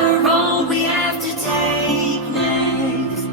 whatever role we have to take next.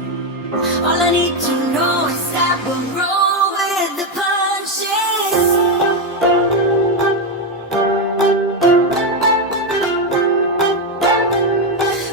All I need to know is that we'll roll with the punches.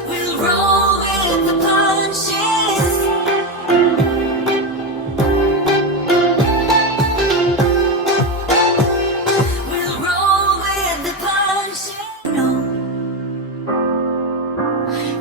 We'll roll with the punches. We'll roll with the punches. No,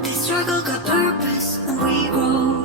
they struggle got purpose and we grow.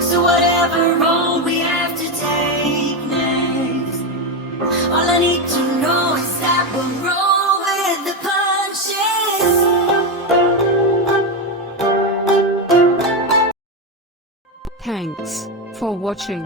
So whatever role we have to take next, all I need to know is that we'll roll with the punches. Thanks for watching.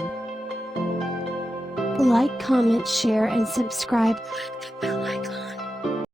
Like, comment, share, and subscribe. Click the bell icon.